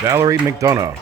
Valerie McDonough.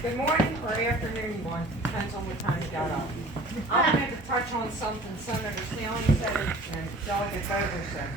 Good morning or afternoon, one, depends on what time you got up. I wanted to touch on something Senator Salem said and Delegate Vogel said.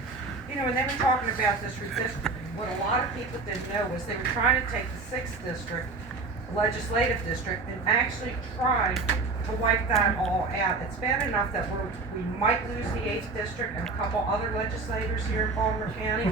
You know, when they were talking about this redistricting, what a lot of people didn't know was they were trying to take the 6th district, legislative district, and actually try to wipe that all out. It's bad enough that we might lose the 8th district and a couple other legislators here in Baltimore County.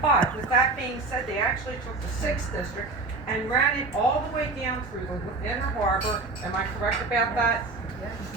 But with that being said, they actually took the 6th district and ran it all the way down through the Inner Harbor. Am I correct about that?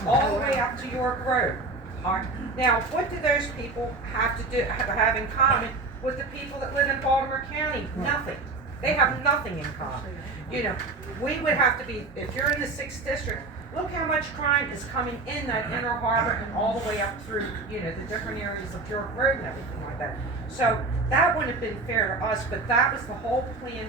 All the way up to York Road. All right. Now, what do those people have in common with the people that live in Baltimore County? Nothing. They have nothing in common. You know, we would have to be, if you're in the 6th district, look how much crime is coming in that Inner Harbor and all the way up through, you know, the different areas of York Road and everything like that. So that wouldn't have been fair to us, but that was the whole plan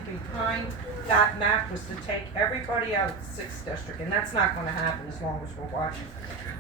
behind that map, was to take everybody out of the 6th district, and that's not going to happen as long as we're watching.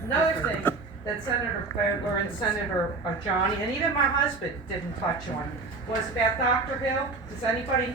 Another thing that Senator Vogler and Senator Johnny, and even my husband didn't touch on, was about Dr. Hill. Does anybody,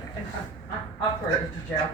upgraded to Joe,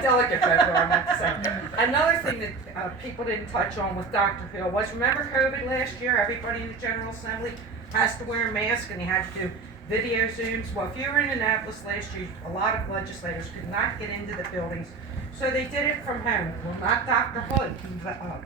Delegate Vogler, I meant to say. Another thing that people didn't touch on with Dr. Hill was, remember COVID last year? Everybody in the General Assembly has to wear a mask and you have to do video Zooms. Well, if you were in Annapolis last year, a lot of legislators could not get into the buildings, so they did it from home. Well, not Dr. Hood,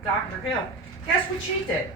Dr. Hill. Guess what she did?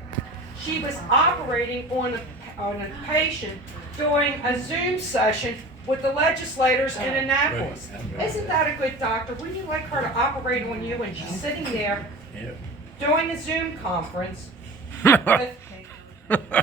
She was operating on a patient doing a Zoom session with the legislators in Annapolis. Isn't that a good doctor? Wouldn't you like her to operate on you when she's sitting there doing a Zoom conference with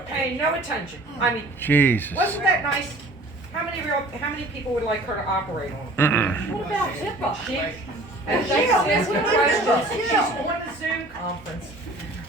paying no attention? I mean, Jesus. wasn't that nice? How many people would like her to operate on? What about HIPAA? And she's asking questions. She's on a Zoom conference.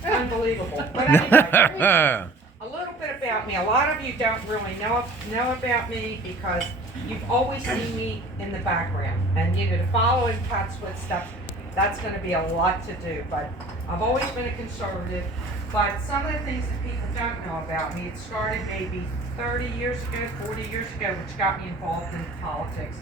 Unbelievable. But anyway, a little bit about me. A lot of you don't really know about me because you've always seen me in the background. And you know, to follow in Pat's footsteps, that's going to be a lot to do. But I've always been a conservative. But some of the things that people don't know about me, it started maybe 30 years ago, 40 years ago, which got me involved in politics,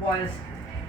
was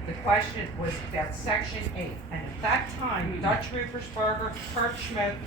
the question was about Section 8. And at that time, Dutch Ruppersberger, Kurt Schmoke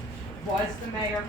was the mayor.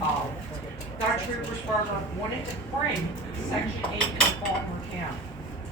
Dutch Ruppersberger wanted to bring Section 8 to Baltimore County.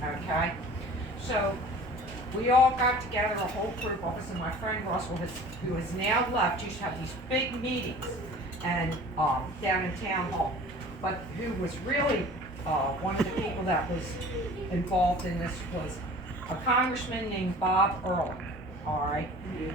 Okay? So we all got together, a whole group of us, and my friend Russell, who has now left, used to have these big meetings and down in Town Hall. But who was really one of the people that was involved in this was a congressman named Bob Earl, all right?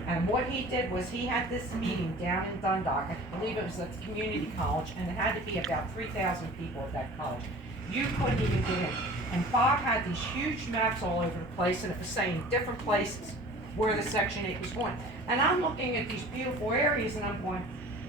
And what he did was he had this meeting down in Dundalk, I believe it was at the community college, and it had to be about 3,000 people at that college. You couldn't even get in. And Bob had these huge maps all over the place, and it was saying different places where the Section 8 was going. And I'm looking at these beautiful areas, and I'm going,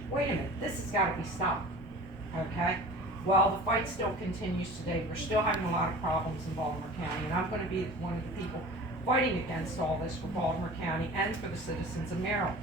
wait a minute, this has got to be stopped, okay? Well, the fight still continues today. We're still having a lot of problems in Baltimore County, and I'm going to be one of the people fighting against all this for Baltimore County and for the citizens of Maryland.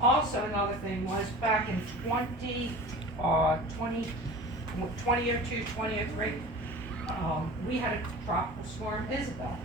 Also, another thing was back in 2002, 2003, we had a tropical storm, Isabel.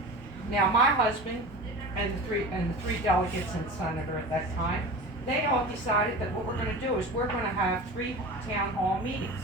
Now, my husband and the three delegates and senator at that time, they all decided that what we're going to do is we're going to have 3 town hall meetings.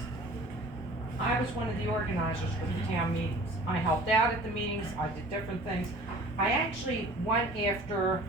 I was one of the organizers for the town meetings. I helped out at the meetings, I did different things. I actually went after,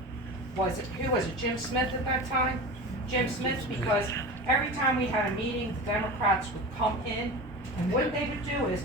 who was it, Jim Smith at that time? Jim Smith, because every time we had a meeting, the Democrats would come in, and what they would do is,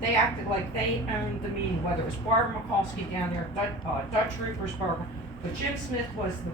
they acted like they owned the meeting, whether it was Barbara Mikulski down there, Dutch Ruppersberger, but Jim Smith was the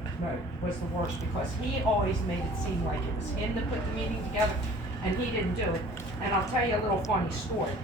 worst, because he always made it seem like it was him that put the meeting together, and he didn't do it. And I'll tell you a little funny story.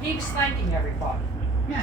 He was thanking everybody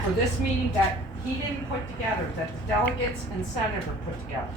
for this meeting that he didn't put together, that the delegates and senator put together.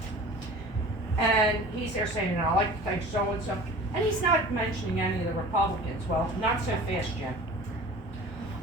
And he's there saying, I'd like to thank so-and-so. And he's not mentioning any of the Republicans. Well, not so fast, Jim.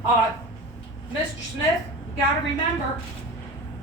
Mr. Smith, you gotta remember,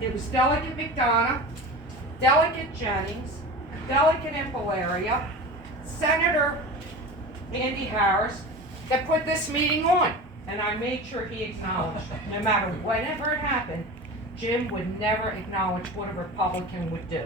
it was Delegate McDonough, Delegate Jennings, Delegate I.L.A, Senator Andy Harris, that put this meeting on. and I made sure he acknowledged, no matter whenever it happened, Jim would never acknowledge what a Republican would do.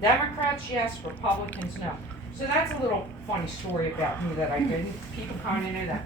Democrats, yes, Republicans, no. So that's a little funny story about me that I did. People kind of know that.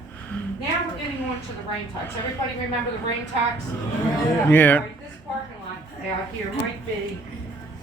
Now we're getting on to the rain tax. Everybody remember the rain tax? Yeah. All right, this parking lot out here might be,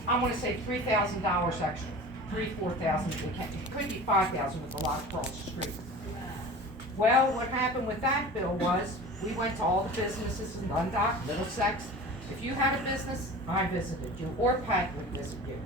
I want to say $3,000 extra. $4,000. It could be $5,000 with a lot across the street. Well, what happened with that bill was, we went to all the businesses in Dundalk, Middlesex. If you had a business, I visited you, or Pat would visit you.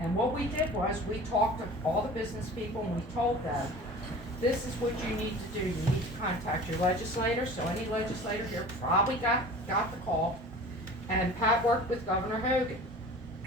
And what we did was, we talked to all the business people and we told them, this is what you need to do. You need to contact your legislator. So any legislator here probably got the call. And Pat worked with Governor Hogan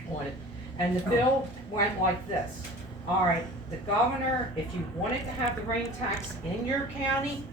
on it. And the bill went like this. All right, the governor, if you wanted to have the rain tax in your county,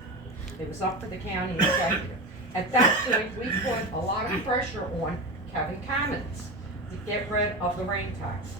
it was up to the county executive. At that point, we put a lot of pressure on Kevin Cummins to get rid of the rain tax.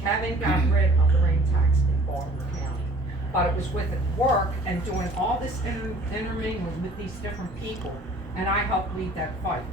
Kevin got rid of the rain tax in Baltimore County. But it was with work and doing all this intermingling with these different people, and I helped lead that fight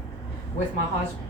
with my husband.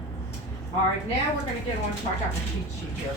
All right, now we're gonna get on to, I got my cheat sheet here.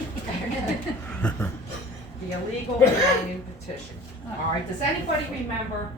The illegal alien petition. All right, does anybody remember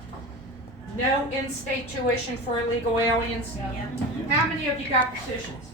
no in-state tuition for illegal aliens? Yeah. How many of you got petitions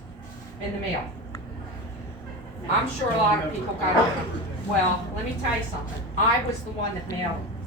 in the mail? I'm sure a lot of people got them. Well, let me tell you something. I was the one that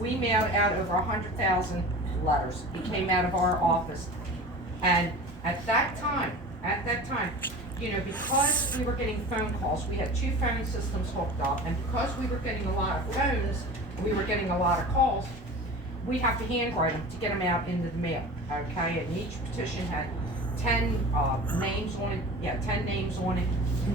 we mailed out over 100,000 letters. It came out of our office. And at that time, you know, because we were getting phone calls, we had 2 phone systems hooked up, and because we were getting a lot of phones, and we were getting a lot of calls, we have to handwrite them to get them out into the mail, okay? And each petition had 10 names on it, 10 names on it.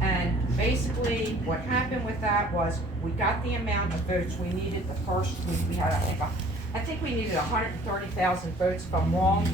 And basically, what happened with that was, we got the amount of votes we needed the first week. We had, I think we needed 130,000 votes, if I'm wrong.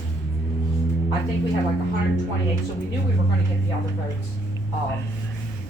I think we had like 128, so we knew we were gonna get the other votes,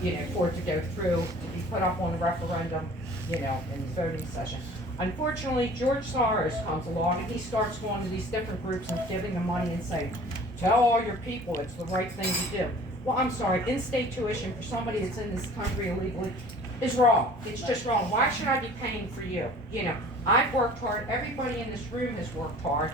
you know, for it to go through, to be put up on the referendum, you know, in the voting session. Unfortunately, George Soros comes along and he starts going to these different groups and giving them money and saying, tell all your people it's the right thing to do. Well, I'm sorry, in-state tuition for somebody that's in this country illegally is wrong. It's just wrong. Why should I be paying for you? You know, I've worked hard, everybody in this room has worked hard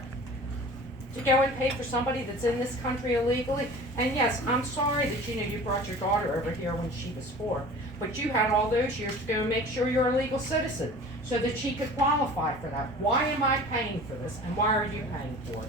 to go and pay for somebody that's in this country illegally. And yes, I'm sorry that, you know, you brought your daughter over here when she was 4, but you had all those years to go and make sure you're a legal citizen so that she could qualify for that. Why am I paying for this, and why are you paying for it?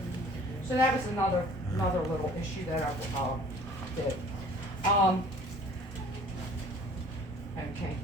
So that was another little issue that I did. Okay.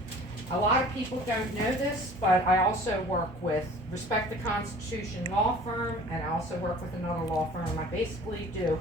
A lot of people don't know this, but I also work with Respect the Constitution law firm, and I also work with another law firm. I basically do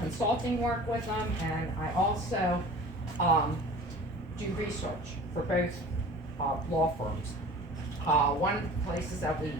consulting work with them, and I also do research for both law firms. One of the places that we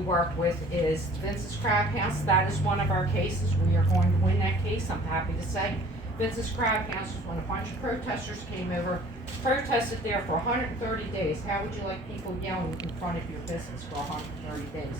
work with is Vince's Crab House. That is one of our cases. We are going to win that case, I'm happy to say. Vince's Crab House was when a bunch of protesters came over, protested there for 130 days. How would you like people yelling in front of your business for 130 days?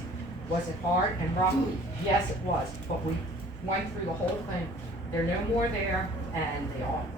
Was it hard and rough? Yes, it was. But we went through the whole thing. They're no more there, and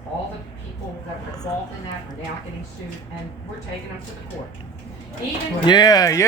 all the people that were involved in that are now getting sued, and we're taking them to the court. Even Yeah. the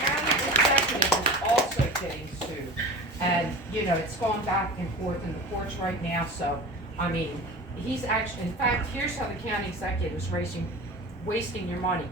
county executive is also getting sued. And, you know, it's going back and forth in the courts right now, so, I mean, he's actually, in fact, here's how the county executive is wasting your money.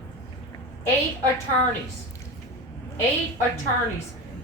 8 attorneys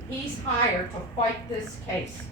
he's hired to fight this case.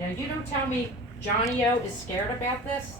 Now, you don't tell me Johnny O is scared about this?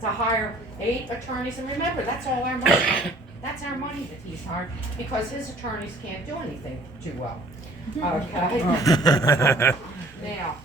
To hire 8 attorneys, and remember, that's all our money. That's our money that he's hired, because his attorneys can't do anything too well. Okay? Now,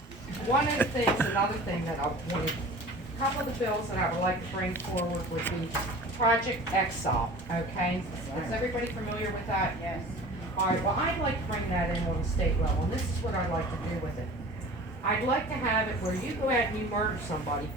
another thing that I wanted, a couple of the bills that I would like to bring forward would be Project Exile, okay? Is everybody familiar with that? Yes. All right, well, I'd like to bring that in on the state level, and this is what I'd like to do with it. I'd like to have it where you go out and you murder somebody,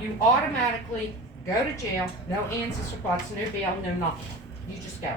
you automatically go to jail, no ands or buts, no bail, no nothing. You just go.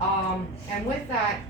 And with that,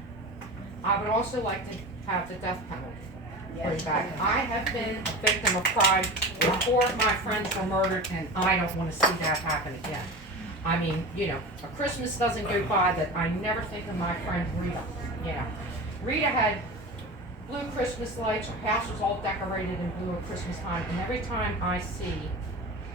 I would also like to have the death penalty bring back. I have been a victim of crime where 4 of my friends were murdered, and I don't want to see that happen again. I mean, you know, a Christmas doesn't go by that I never think of my friend Rita. You know, Rita had blue Christmas lights, her house was all decorated in blue at Christmas time, and every time I see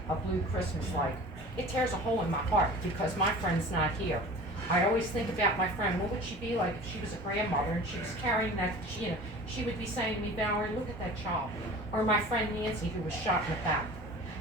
a blue Christmas light, it tears a hole in my heart because my friend's not here. I always think about my friend. What would she be like if she was a grandmother and she was carrying that, you know, she would be saying to me, Valerie, look at that child. Or my friend Nancy, who was shot in the back.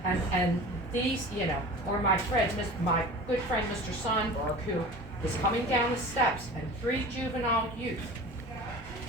And these, you know, or my my good friend Mr. Sonberg, who was coming down the steps, and 3 juvenile youth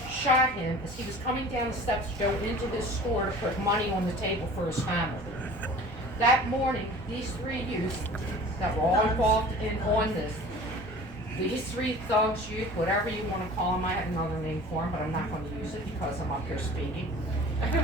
shot him as he was coming down the steps to go into his store to put money on the table for his family. That morning, these 3 youths that were all involved on this, these 3 thugs, youth, whatever you want to call them, I have another name for them, but I'm not going to use it because I'm up here speaking.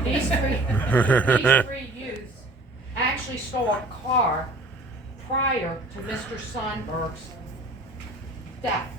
These three youths actually stole a car prior to Mr. Sonberg's death.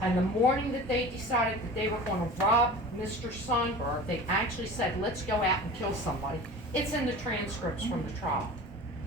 And the morning that they decided that they were going to rob Mr. Sonberg, they actually said, let's go out and kill somebody. It's in the transcripts from the trial.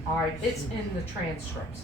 All right, it's in the transcripts.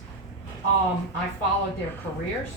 I followed their careers.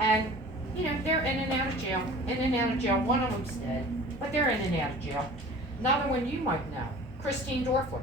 And, you know, they're in and out of jail, in and out of jail. One of them's dead, but they're in and out of jail. Another one you might know, Christine Dorfler.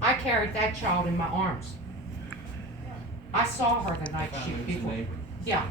I carried that child in my arms. I saw her the night she before. Yeah,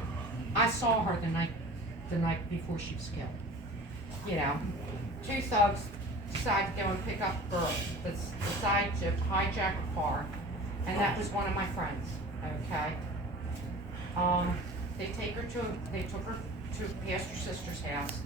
I saw her the night before she was killed. You know, 2 thugs decided to go and pick up a girl, decided to hijack a car, and that was one of my friends. Okay. They took her to past her sister's house.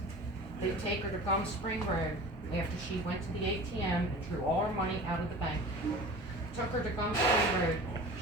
They take her to Gum Spring Road after she went to the ATM and drew all her money out of the bank. Took her to Gum Spring Road,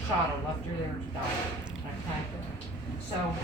shot her, left her there to die. Okay? So,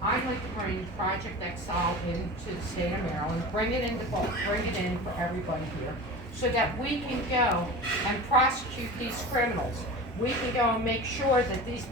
I'd like to bring Project Exile into the state of Maryland, bring it in for everybody here, so that we can go and prosecute these criminals. We can go and make sure that these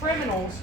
criminals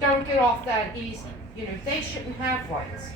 don't get off that easy. You know, they shouldn't have rights.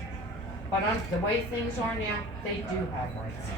But the way things are now, they do have rights.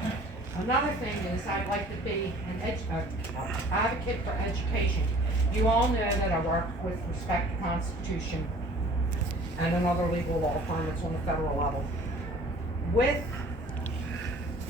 Another thing is I'd like to be an advocate for education. You all know that I work with Respect the Constitution and another legal law firm that's on the federal level. With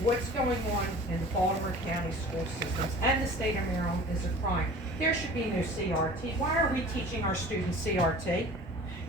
what's going on in the Baltimore County school systems and the state of Maryland is a crime. There should be no CRT. Why are we teaching our students CRT?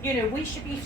You know, we should be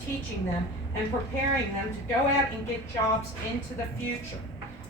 teaching them and preparing them to go out and get jobs into the future.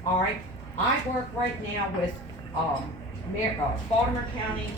All right? I work right now with Baltimore County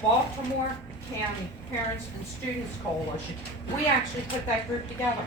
Baltimore County Parents and Students Coalition. We actually put that group together.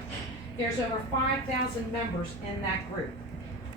There's over 5,000 members in that group.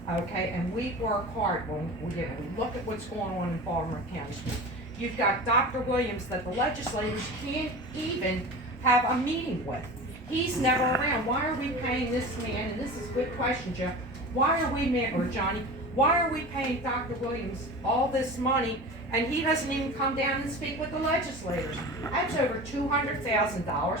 Okay, and we work hard when we look at what's going on in Baltimore County schools. You've got Dr. Williams that the legislators can't even have a meeting with. He's never around. Why are we paying this man, and this is a good question, Jeff, why are we, or Johnny, why are we paying Dr. Williams all this money and he doesn't even come down and speak with the legislators? That's over $200,000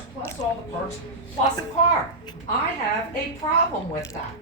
plus all the perks, plus a car. I have a problem with that.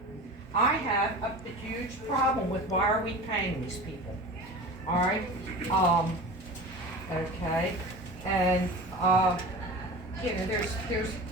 I have a huge problem with why are we paying these people? All right. Okay. And you know, there's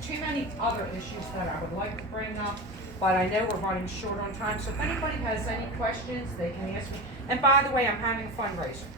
too many other issues that I would like to bring up, but I know we're running short on time. So if anybody has any questions, they can ask me. And by the way, I'm having a fundraiser.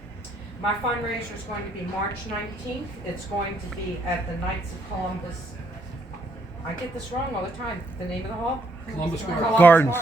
My fundraiser is going to be March 19th. It's going to be at the Knights of Columbus. I get this wrong all the time. The name of the hall? Columbus Gardens.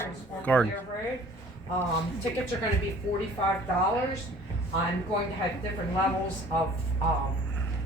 Tickets are going to be $45. I'm going to have different levels of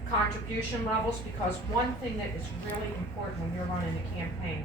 contribution levels, because one thing that is really important when you're running a campaign,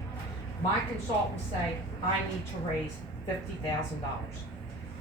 my consultants say I need to raise $50,000.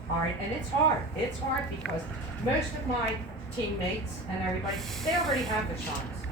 All right, and it's hard. It's hard because most of my teammates and everybody, they already have the funds.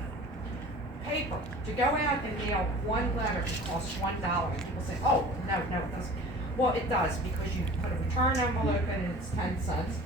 Paper, to go out and mail one letter, it costs $1. And people say, oh, no, it doesn't. Well, it does, because you put a return envelope in and it's 10 cents.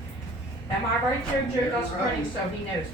Am I right, Joe? Joe does printing, so he knows.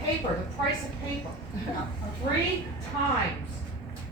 Paper, the price of paper, 3 times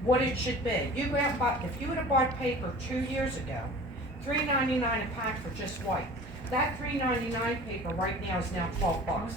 what it should be. You go out and buy, if you would have bought paper 2 years ago, $3.99 a pack for just white. That $3.99 paper right now is now $12.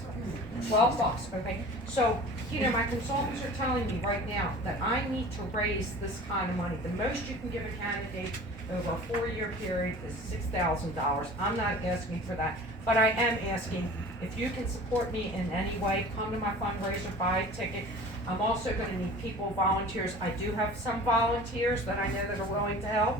$12, okay? So, my consultants are telling me right now that I need to raise this kind of money. The most you can give a candidate over a 4-year period is $6,000. I'm not asking for that, but I am asking if you can support me in any way, come to my fundraiser, buy a ticket. I'm also gonna need people, volunteers. I do have some volunteers that I know that are willing to help.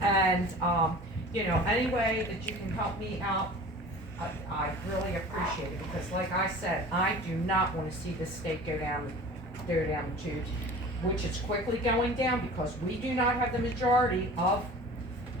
And, any way that you can help me out, I really appreciate it, because like I said, I do not want to see this state go down the tubes, which is quickly going down because we do not have the majority of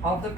the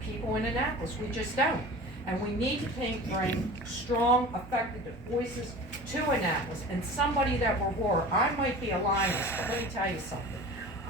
people in Annapolis. We just don't. And we need to bring strong, effective voices to Annapolis, and somebody that will roar. I might be a lioness, but let me tell you something.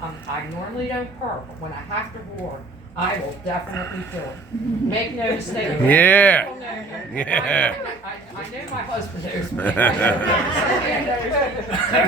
I normally don't purr, but when I have to roar, I will definitely do it. Make no mistake. Yeah. I know my husband knows me. They've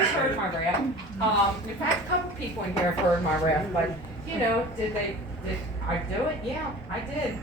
heard my rap. In fact, a couple people in here have heard my rap, but, did I do it? Yeah, I did,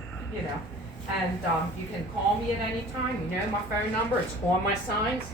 And you can call me at any time. You know my phone number. It's on my signs.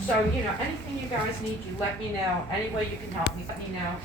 So, anything you guys need, you let me know. Any way you can help me, let me know.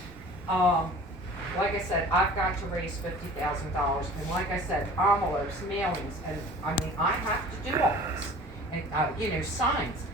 Like I said, I've got to raise $50,000, and like I said, envelopes, mailings, and I have to do all this, and signs.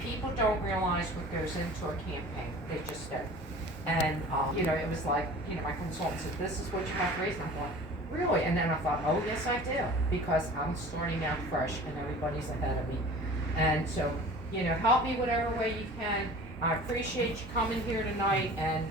People don't realize what goes into a campaign; they just don't. And it was like, my consultant said, "This is what you have to raise." And I thought, really? And then I thought, oh yes, I do, because I'm starting out fresh, and everybody's ahead of me. And so, help me whatever way you can. I appreciate you coming here tonight, and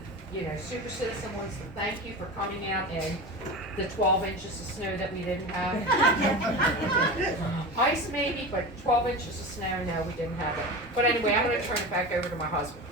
Super Citizen wants to thank you for coming out in the 12 inches of snow that we didn't have. Ice maybe, but 12 inches of snow, no, we didn't have it. But anyway, I'm going to turn it back over to my husband.